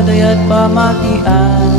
nadayat pamatian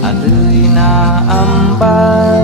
ato'y naambal.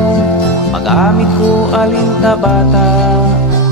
Magamit ko alintabata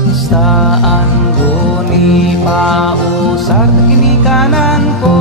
istaan guni pausar kinikanan ko.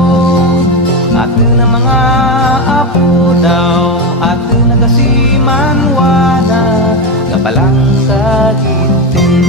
Ato na mga apo daw ato nagasiman wala kapalang kagitin.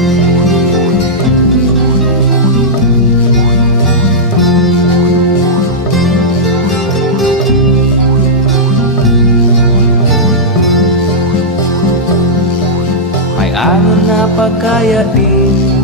Ano na pagkaya din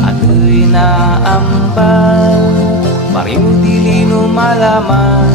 ato'y naambal. Pareho dili no malaman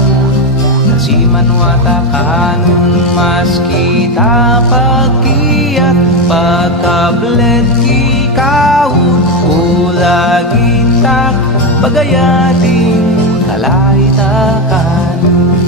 kasi manwata kanun mas kita pagkiyat pagkabled kikawon o lagitak bagaya din kalayta kanun.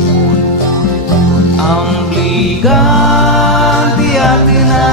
Ang bligan tiyati na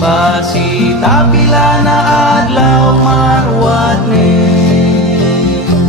pasita pila na adlaw marwat ni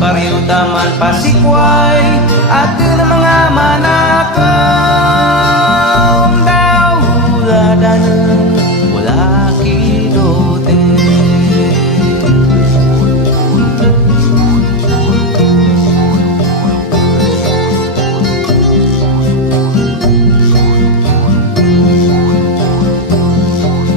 pareho taman pasikway at na mga manakaw daw uladanan wala kidote.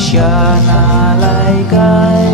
Siya nalaykay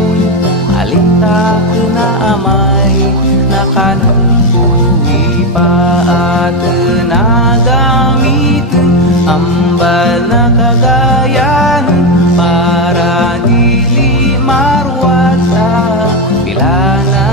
alinta na amay nakanumbuhi pa at nagamitin ambal na kagayan para dili marwat sa pila na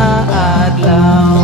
adlaw.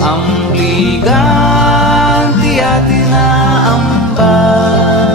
Ambligan tiyati na ambal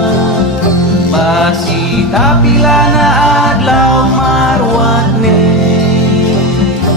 pasita pila na adlaw marwat ni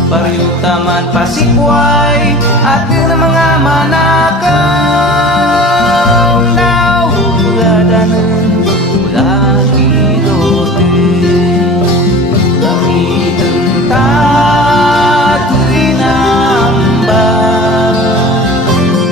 pareho taman pasikway at na mga manakaw daw uladanan wala kidote. Gamitan tato'y naambal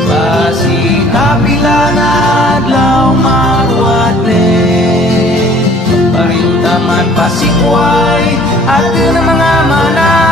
pasita pila na adlaw marwat ni pareho taman pasikway at na mga manakaw